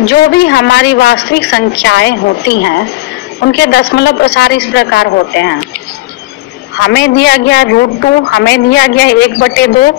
जो भी हमारी वास्तविक संख्याएं होती हैं उनके दशमलव प्रसार इस प्रकार होते हैं। हमें दिया गया √2, हमें दिया गया 1/2,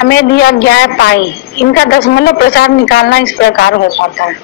हमें दिया गया है पाई। इनका दशमलव प्रसार निकालना इस प्रकार हो पाता है।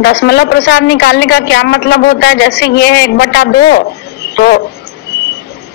दशमलव प्रसार निकालने का क्या मतलब होता है, जैसे ये है 1/2, तो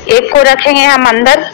1 को रखेंगे हम अंदर,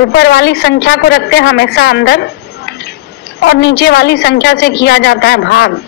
ऊपर वाली संख्या को रखते हैं हमेशा अंदर और नीचे वाली संख्या से किया जाता है भाग।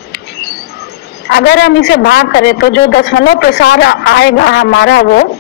अगर हम इसे भाग करें तो जो दशमलव प्रसार आएगा हमारा वो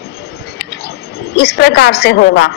इस प्रकार से होगा।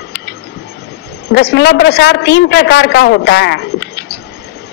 दशमलव प्रसार 3 प्रकार का होता है।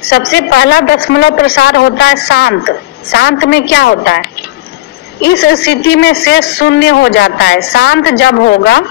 सबसे पहला दशमलव प्रसार होता है शांत। शांत में क्या होता है, इस स्थिति में शेष शून्य हो जाता है। शांत जब होगा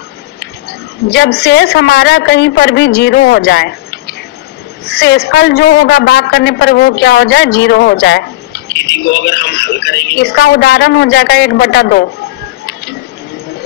जब शेष हमारा कहीं पर भी 0 हो जाए, शेषफल जो होगा भाग करने पर वो क्या हो जाए, 0 हो जाए। को अगर हम हल करेंगे, इसका उदाहरण हो जाएगा 1/2।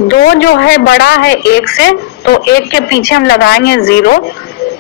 2 जो है बड़ा है 1 से, तो 1 के पीछे हम लगाएंगे 0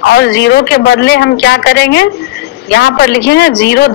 और 0 के बदले हम क्या करेंगे, यहाँ पर लिखेंगे 0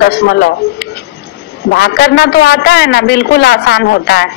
भाग करना तो आता है ना, बिल्कुल आसान होता है।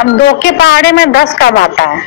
अब 2 के पहाड़े में 10 कब आता है,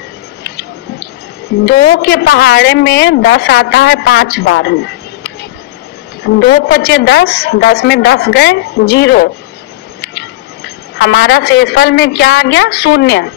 2 के पहाड़े में 10 आता है 5 बार में। 2 × 10, 10 में 10 गए 0। हमारा शेषफल में क्या आ गया, 0।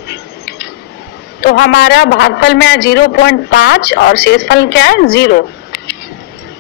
तो हमारा भागफल में है 0.5 और शेषफल क्या है, 0।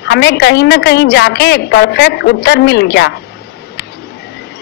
हमें कहीं ना कहीं जाके एक परफेक्ट उत्तर मिल गया।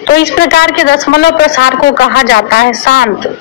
तो इस प्रकार के दशमलव प्रसार को कहा जाता है शांत।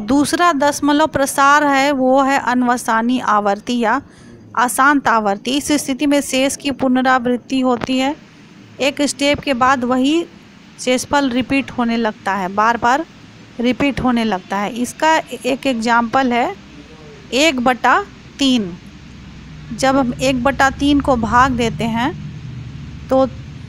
दूसरा दशमलव प्रसार है वो है अनवसानी आवर्ती या अशांत आवर्ती। इस स्थिति में शेष की पुनरावृत्ति होती है। एक स्टेप के बाद वही शेषफल रिपीट होने लगता है, बार बार रिपीट होने लगता है। इसका एक एग्जाम्पल है 1/3। जब हम 1/3 को भाग देते हैं तो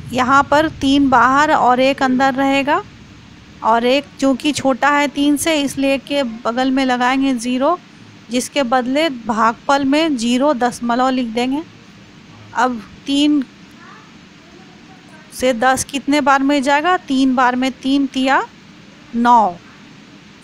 यहाँ पर 3 बाहर और 1 अंदर रहेगा, और 1 चूँकि छोटा है 3 से इसलिए के बगल में लगाएंगे 0, जिसके बदले भागफल में 0 दशमलव लिख देंगे। अब 3 से 10 कितने बार में जाएगा, 3 बार में, 3 × 9।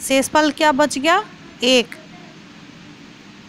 शेषफल क्या बच गया, 1।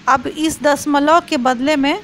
अब इस दशमलव के बदले में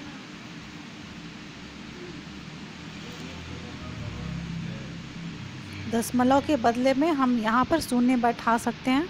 हम यहाँ पर 0 बैठा सकते हैं।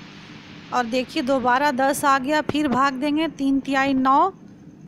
और देखिए दोबारा 10 आ गया, फिर भाग देंगे, 3 × 9,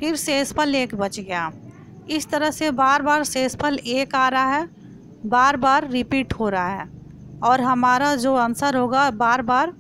फिर शेषफल 1 बच गया। इस तरह से बार बार शेषफल 1 आ रहा है, बार बार रिपीट हो रहा है, और हमारा जो आंसर होगा बार बार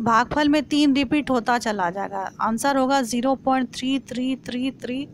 भागफल में 3 रिपीट होता चला जाएगा। आंसर होगा 0.3333।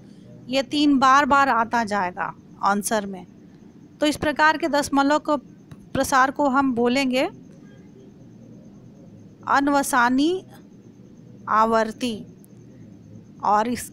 ये 3 बार बार आता जाएगा आंसर में। तो इस प्रकार के दशमलव को प्रसार को हम बोलेंगे अनवसानी आवर्ती। और इस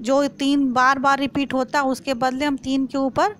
जो 3 बार बार रिपीट होता है उसके बदले हम 3 के ऊपर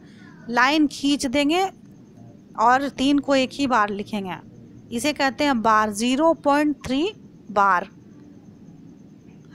लाइन खींच देंगे और 3 को एक ही बार लिखेंगे। इसे कहते हैं बार, 0.3 बार।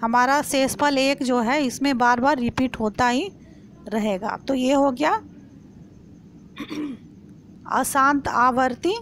हमारा शेषफल 1 जो है इसमें बार बार रिपीट होता ही रहेगा। तो ये हो गया अशांत आवर्ती।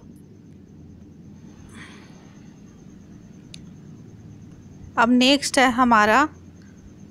अब नेक्स्ट है हमारा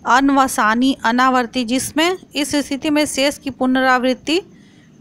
अनवसानी अनावर्ती, जिसमें इस स्थिति में शेष की पुनरावृत्ति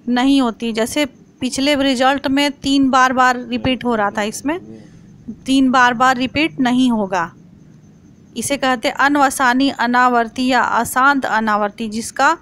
नहीं होती। जैसे पिछले रिजल्ट में 3 बार बार रिपीट हो रहा था, इसमें 3 बार बार रिपीट नहीं होगा। इसे कहते हैं अनवसानी अनावर्ती या अशांत अनावर्ती, जिसका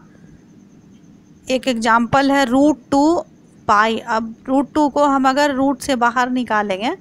एक एग्जाम्पल है √2 पाई। अब √2 को हम अगर रूट से बाहर निकालेंगे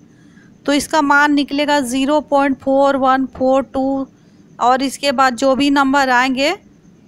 तो इसका मान निकलेगा 0.4142, और इसके बाद जो भी नंबर आएंगे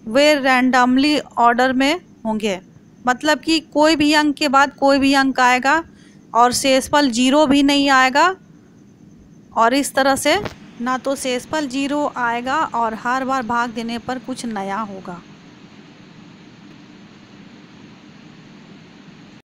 वे रैंडमली ऑर्डर में होंगे। मतलब कि कोई भी अंक के बाद कोई भी अंक आएगा और शेषफल 0 भी नहीं आएगा, और इस तरह से ना तो शेषफल 0 आएगा और हर बार भाग देने पर कुछ नया होगा।